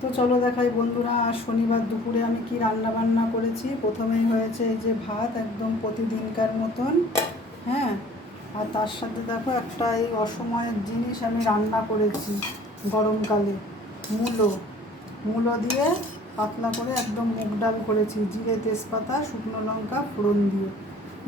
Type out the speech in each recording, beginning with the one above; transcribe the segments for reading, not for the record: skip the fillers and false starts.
তো চলো দেখাই বন্ধুরা, আজ শনিবার দুপুরে আমি কি রান্না বান্না করেছি। প্রথমেই হয়েছে এই যে ভাত, একদম প্রতিদিনকার মতন। হ্যাঁ, আর তার সাথে দেখো একটা এই অসময়ের জিনিস আমি রান্না করেছি গরমকালে। মূলো মূলো দিয়ে পাতলা করে একদম মুগ ডাল করেছি, জিরে তেজপাতা শুকনো লঙ্কা ফোড়ন দিয়ে।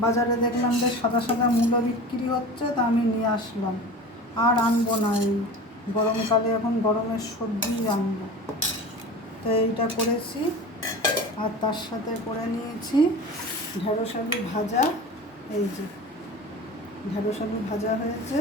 বাজারে দেখলাম যে সাদা সাদা মূলো বিক্রি হচ্ছে, তা আমি নিয়ে আসলাম। আর আনবো না, এই গরমকালে এখন গরমের সবজি আনবো। তো এইটা করেছি। আর তার সাথে করে নিয়েছি ঢেঁড়স আলু ভাজা। এই যে ঢেঁড়স আলু ভাজা হয়েছে।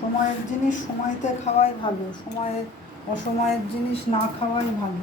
সময়ের জিনিস সময়তে খাওয়াই ভালো, অসময়ের জিনিস না খাওয়াই ভালো।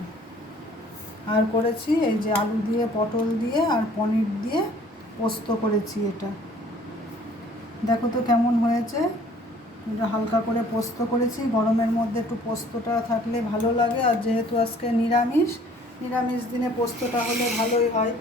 আর করেছি এই যে আলু দিয়ে, পটল দিয়ে আর পনির দিয়ে পোস্ত করেছি। এটা দেখো তো কেমন হয়েছে। এটা হালকা করে পোস্ত করেছি, গরমের মধ্যে একটু পোস্তটা থাকলে ভালো লাগে। আর যেহেতু আজকে নিরামিষ দিনে পোস্তটা হলে ভালোই হয়।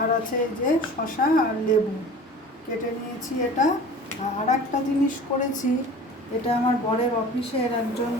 আর আছে এই যে শসা আর লেবু কেটে নিয়েছি। এটা আর একটা জিনিস করেছি, এটা আমার বরের অফিসের একজন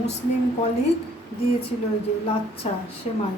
মুসলিম কলিগ দিয়েছিল, ওই যে লাচ্চা সেমাই।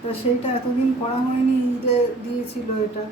তো সেইটা এতদিন করা হয়নি, ঈদে দিয়েছিল এটা,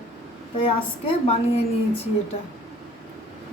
তাই আজকে বানিয়ে নিয়েছি এটা।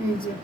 এই যে,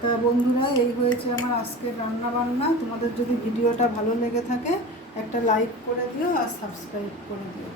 তা বন্ধুরা, এই হয়েছে আমার আজকের রান্না বান্না। তোমাদের যদি ভিডিওটা ভালো লেগে থাকে একটা লাইক করে দিও আর সাবস্ক্রাইব করে দিও।